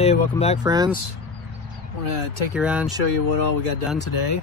Hey, welcome back, friends. I want to take you around and show you what all we got done today.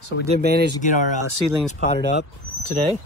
So we did manage to get our seedlings potted up today.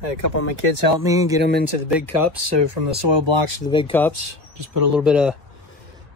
I had a couple of my kids help me get them into the big cups. So from the soil blocks to the big cups, just put a little bit of,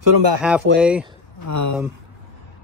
fill them about halfway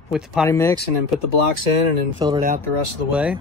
with the potting mix, and then put the blocks in and then filled it out the rest of the way.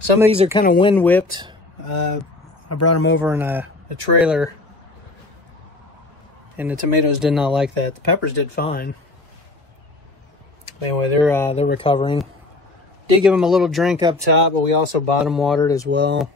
Some of these are kind of wind whipped. I brought them over in a trailer, and the tomatoes did not like that. The peppers did fine. Anyway, they're recovering. Did give them a little drink up top, but we also bottom watered as well,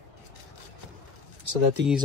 so that these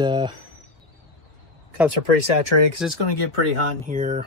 cups are pretty saturated, because it's going to get pretty hot in here.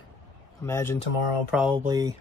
Imagine tomorrow probably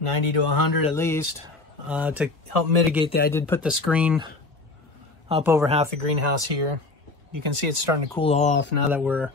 90 to 100 at least. To help mitigate that, I did put the screen up over half the greenhouse here. You can see it's starting to cool off now that we're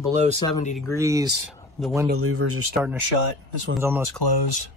below 70 degrees. The window louvers are starting to shut. This one's almost closed.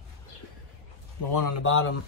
The one on the bottom,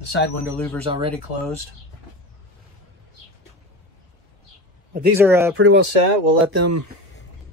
the side window louver is already closed. But these are pretty well set. We'll let them,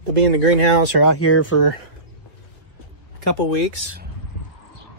they'll be in the greenhouse or out here for a couple weeks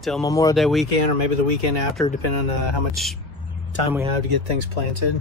till Memorial Day weekend, or maybe the weekend after, depending on how much time we have to get things planted.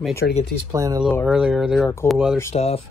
May try to get these planted a little earlier. They're our cold weather stuff.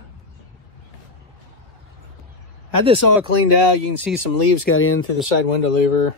Had this all cleaned out. You can see some leaves got in through the side window louver,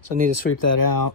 so I need to sweep that out.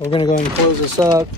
We're going to go ahead and close this up.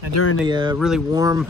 And during the really warm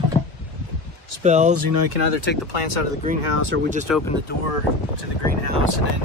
spells, you know, you can either take the plants out of the greenhouse, or we just open the door to the greenhouse, and then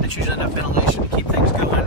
that's usually enough ventilation to keep things going.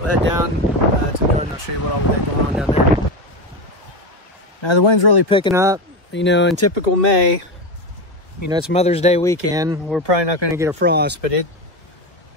We'll head down to the garden. I'll show you what all we got going on down there. Now the wind's really picking up. You know, in typical May, you know, it's Mother's Day weekend. We're probably not going to get a frost, but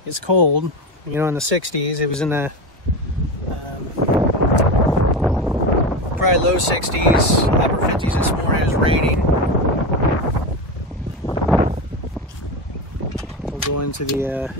it's cold. You know, in the 60s. It was in the probably low 60s, upper 50s this morning. It was raining. We'll go into the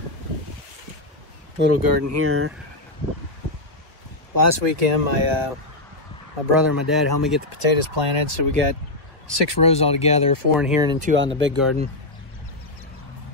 little garden here. Last weekend, my brother and my dad helped me get the potatoes planted, so we got 6 rows all together, 4 in here and then 2 out in the big garden.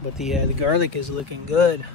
But the garlic is looking good.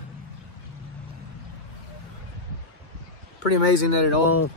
Pretty amazing that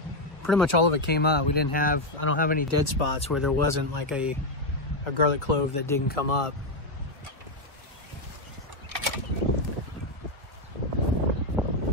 pretty much all of it came up. I don't have any dead spots where there wasn't like a garlic clove that didn't come up.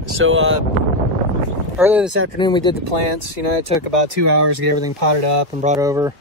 So earlier this afternoon we did the plants. You know, it took about 2 hours to get everything potted up and brought over.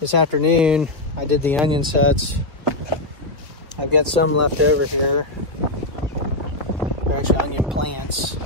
This afternoon I did the onion sets. I've got some left over here. They're actually onion plants.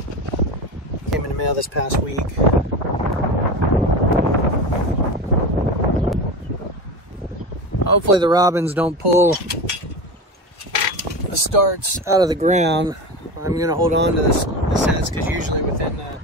Came in the mail this past week. Hopefully the robins don't pull the starts out of the ground. I'm going to hold on to the sets, because usually within the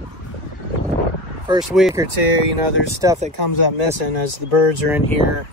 first week or two, you know, there's stuff that comes up missing as the birds are in here.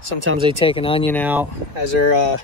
Sometimes they take an onion out as they're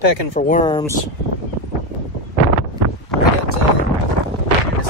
pecking for worms. This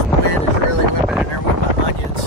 wind is really whipping in there with my onions.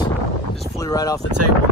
Just flew right off the table.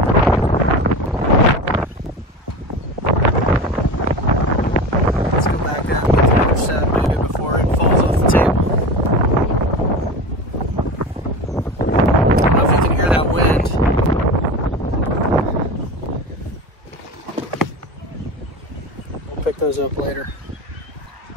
Pick those up later.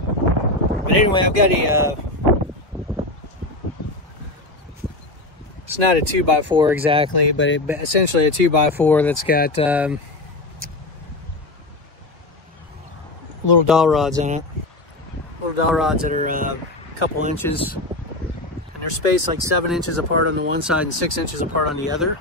But anyway, I've got it's not a 2x4 exactly, but essentially a 2x4 that's got little dowel rods in it. Little dowel rods that are a couple inches, and they're spaced like 7 inches apart on the one side and 6 inches apart on the other.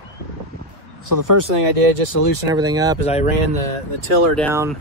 So the first thing I did, just to loosen everything up, is I ran the tiller down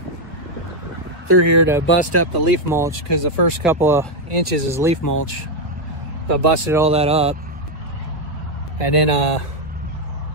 through here to bust up the leaf mulch, because the first couple of inches is leaf mulch. So I busted all that up, and then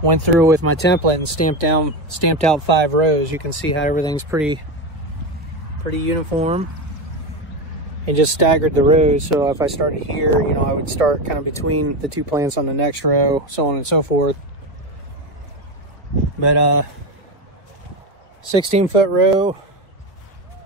went through with my template and stamped out 5 rows. You can see how everything's pretty uniform. and just staggered the rows. So if I started here, you know, I would start kind of between the two plants on the next row, so on and so forth. But 16-foot row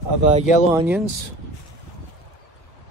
of yellow onions.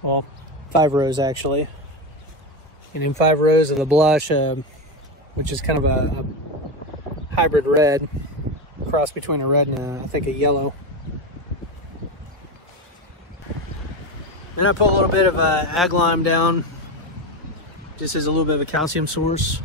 Well, 5 rows actually. And then 5 rows of the blush, which is kind of a hybrid red, cross between a red and I think a yellow. Then I put a little bit of ag lime down, just as a little bit of a calcium source.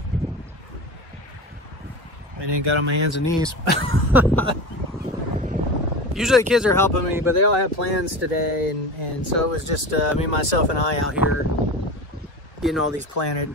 And then got on my hands and knees. Usually the kids are helping me, but they all have plans today, and so it was just me, myself, and I out here getting all these planted.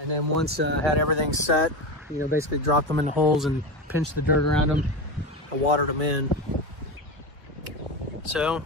And then once I had everything set, you know, basically dropped them in the holes and pinched the dirt around them. I watered them in. So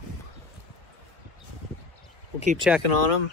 we'll keep checking on them.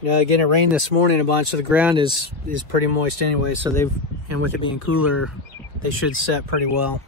You know, again, it rained this morning a bunch, so the ground is pretty moist anyway. So and with it being cooler, they should set pretty well.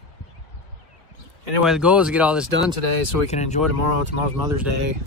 Anyway, the goal is to get all this done today so we can enjoy tomorrow. Tomorrow's Mother's Day.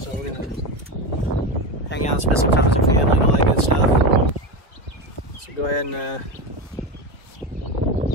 So we're gonna hang out, spend some time with your family and all that good stuff. So go ahead and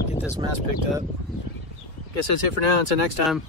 get this mess picked up. Guess that's it for now. Until next time,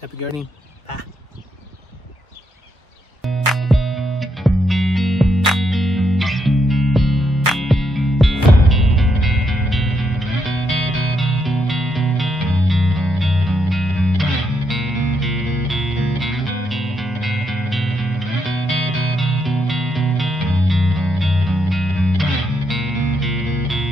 happy gardening. Bye.